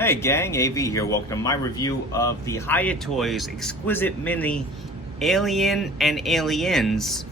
Hey gang, AV here. Welcome to my review of the Hiya Toys Exquisite Mini Alien and Aliens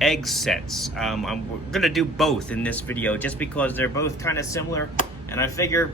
egg sets. I'm gonna do both in this video just because they're both kind of similar, and I figure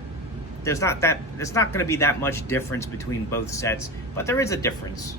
there's not gonna be that much difference between both sets, but there is a difference,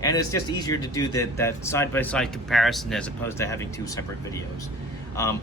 and it's just easier to do that side-by-side comparison as opposed to having two separate videos.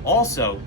Also,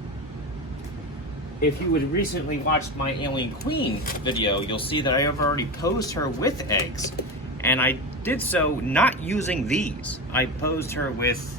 if you had recently watched my Alien Queen video, you'll see that I have already posed her with eggs. And I did so not using these. I posed her with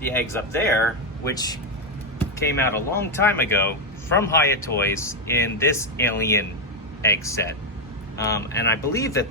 the eggs up there, which came out a long time ago from Hiya Toys in this Alien egg set. And I believe that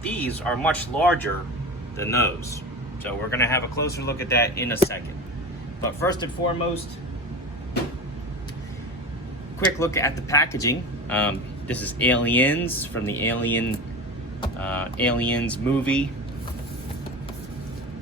these are much larger than those. So we're gonna have a closer look at that in a second. But first and foremost, quick look at the packaging. This is Aliens from the Aliens movie.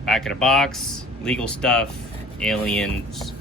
Back of the box, legal stuff, aliens,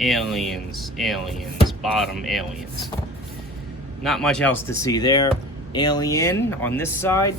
aliens, aliens, bottom aliens. Not much else to see there. Alien on this side.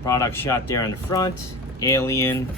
Product shot there in the front. Alien,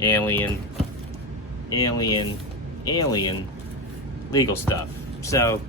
alien, alien, alien, legal stuff. So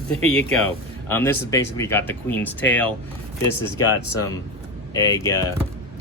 there you go. This has basically got the Queen's tail. This has got some egg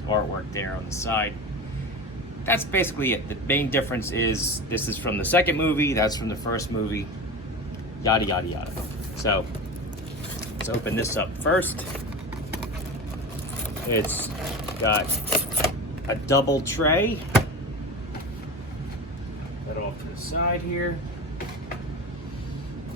artwork there on the side. That's basically it. The main difference is this is from the second movie, that's from the first movie, yada yada yada. So let's open this up first. It's got a double tray. Put it off to the side here.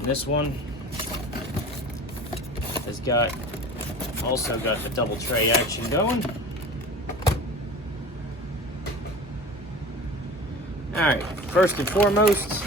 This one has also got the double tray action going. Alright, first and foremost,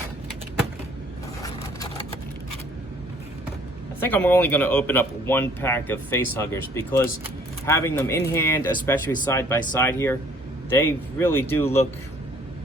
I think I'm only going to open up one pack of Facehuggers because having them in hand, especially side by side here, they really do look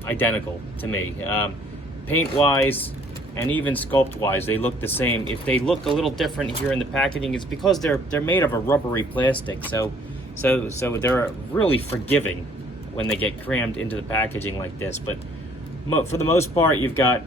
identical to me. Paint wise, and even sculpt-wise, they look the same. If they look a little different here in the packaging, it's because they're made of a rubbery plastic. So they're really forgiving when they get crammed into the packaging like this. But for the most part, you've got,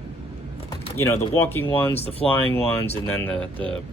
you know, the walking ones, the flying ones, and then the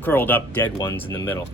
curled up dead ones in the middle.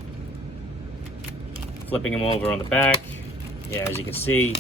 Flipping them over on the back, yeah, as you can see,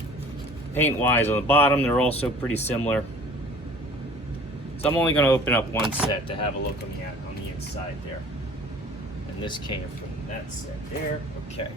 paint-wise on the bottom, they're also pretty similar. So I'm only going to open up one set to have a look on the inside there. And this came from that set there. Okay.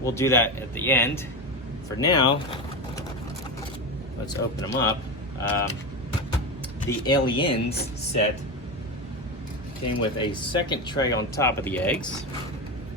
We'll do that at the end. For now, let's open them up. The Aliens set came with a second tray on top of the eggs.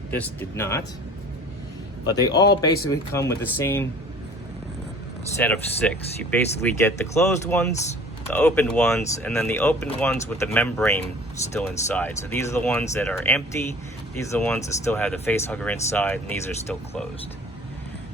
This did not. But they all basically come with the same set of 6. You basically get the closed ones, the opened ones, and then the opened ones with the membrane still inside. So these are the ones that are empty, these are the ones that still have the Facehugger inside, and these are still closed.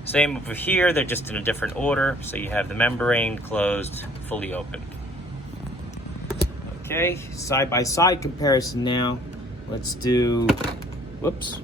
Same over here, they're just in a different order. So you have the membrane closed, fully open. Okay, side by side comparison now. Let's do, whoops.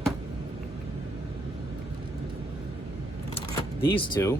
These two.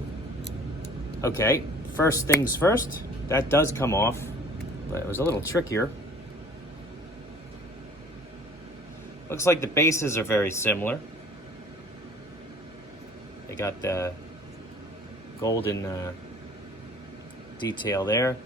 Okay, first things first, that does come off, but it was a little trickier. Looks like the bases are very similar. They got the golden detail there.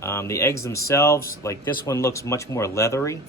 The eggs themselves, like this one looks much more leathery.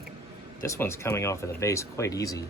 This one's coming off of the base quite easy.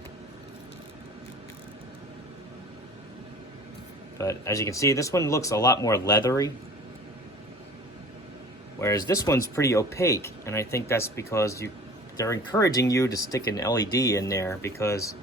But as you can see, this one looks a lot more leathery, whereas this one's pretty opaque, and I think that's because they're encouraging you to stick an LED in there, because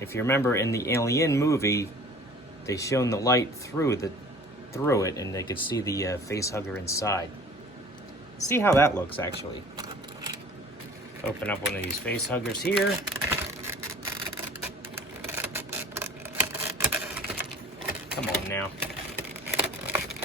if you remember in the Alien movie, they shone the light through it, and they could see the Facehugger inside. See how that looks, actually. Open up one of these Facehuggers here. Come on now.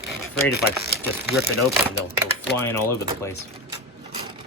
I'm afraid if I just rip it open and they'll fly in all over the place.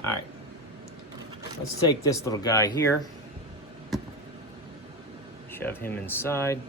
All right, let's take this little guy here, shove him inside.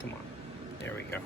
Come on, there we go.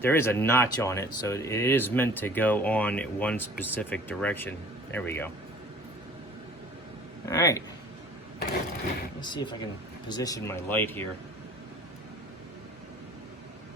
There is a notch on it, so it is meant to go on one specific direction. There we go. All right, let's see if I can position my light here.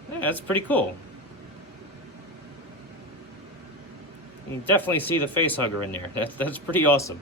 Yeah, that's pretty cool. You can definitely see the Facehugger in there. That's pretty awesome.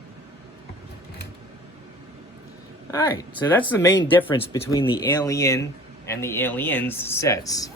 All right, so that's the main difference between the Alien and the Aliens sets,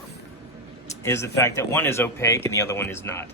is the fact that one is opaque and the other one is not.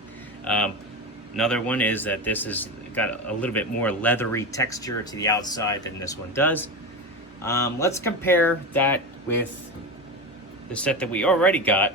Another one is that this has got a little bit more leathery texture to the outside than this one does. Let's compare that with the set that we already got.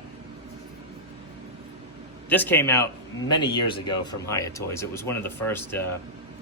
This came out many years ago from Hiya Toys. It was one of the first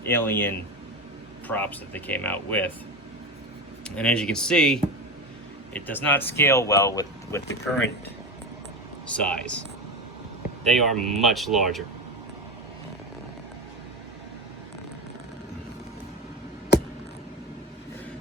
Alien props that they came out with. And as you can see, it does not scale well with the current size. They are much larger.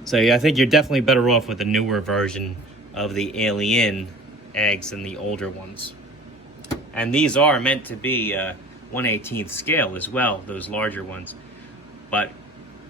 So yeah, I think you're definitely better off with the newer version of the Alien eggs than the older ones. And these are meant to be 1/18 scale as well, those larger ones. But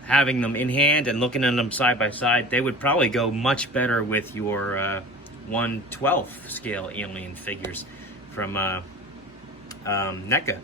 having them in hand and looking at them side by side, they would probably go much better with your 1/12 scale Alien figures from NECA.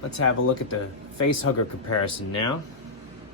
Let's have a look at the Facehugger comparison now.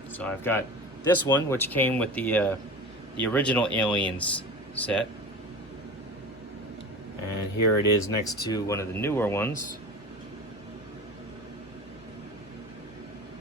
So I've got this one, which came with the original Aliens set. And here it is next to one of the newer ones.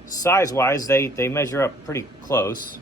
Size-wise, they measure up pretty close.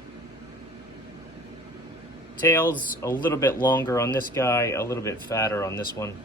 Tail's a little bit longer on this guy, a little bit fatter on this one.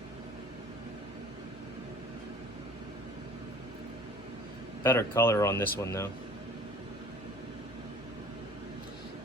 Better color on this one, though.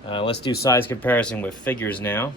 Let's do size comparison with figures now.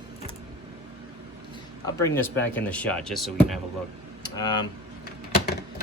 I'll bring this back in the shot just so we can have a look.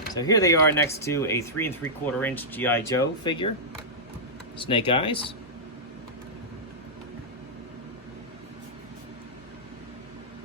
So here they are next to a 3 3/4 inch G.I. Joe figure. Snake Eyes.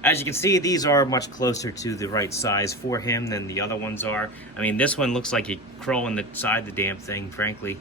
As you can see, these are much closer to the right size for him than the other ones are. I mean, this one looks like you crawl inside the damn thing, frankly.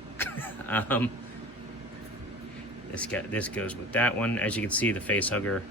This goes with that one. As you can see, the Facehugger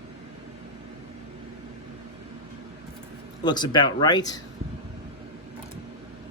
looks about right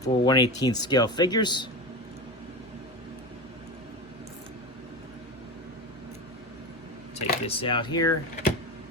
for 1/18 scale figures. Take this out here.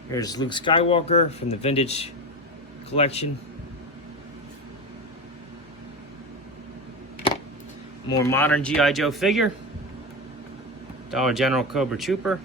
Here's Luke Skywalker from the vintage collection. More modern G.I. Joe figure. Dollar General Cobra Trooper.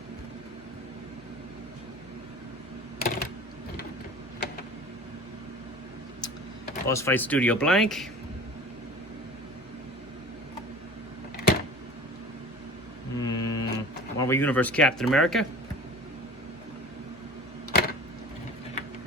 Boss Fight Studio Blank. Marvel Universe Captain America.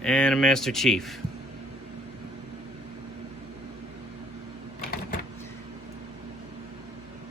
And a Master Chief.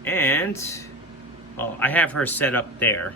And I have her set up there.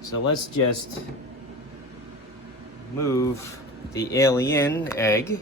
So let's just move the Alien egg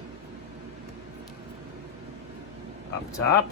up top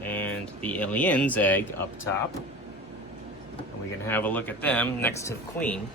and the Alien's egg up top. And we can have a look at them next to the Queen.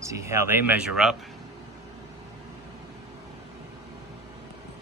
See how they measure up.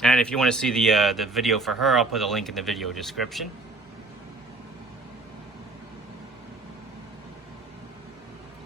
And if you want to see the video for her, I'll put a link in the video description.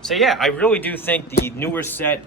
So yeah, I really do think the newer set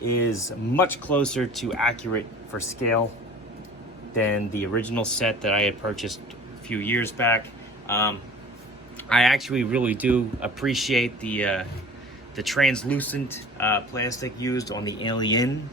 is much closer to accurate for scale than the original set that I had purchased a few years back. I actually really do appreciate the translucent plastic used on the Alien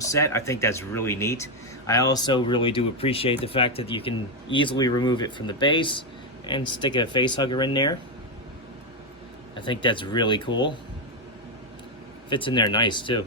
set. I think that's really neat. I also really do appreciate the fact that you can easily remove it from the base and stick a Facehugger in there. I think that's really cool. Fits in there nice too.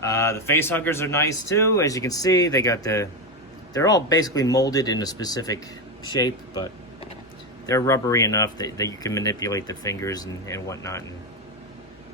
The face huggers are nice too. As you can see, they're all basically molded in a specific shape, but they're rubbery enough that you can manipulate the fingers and whatnot and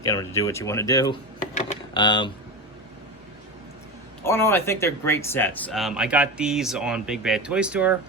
get them to do what you want to do. All in all, I think they're great sets. I got these on Big Bad Toy Store.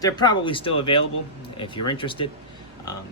They're probably still available if you're interested.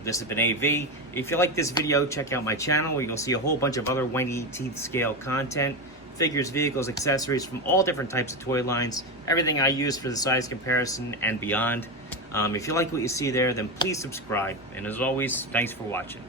This has been AV. If you like this video, check out my channel where you'll see a whole bunch of other 1/18 scale content, figures, vehicles, accessories from all different types of toy lines, everything I use for the size comparison and beyond. If you like what you see there, then please subscribe. And as always, thanks for watching.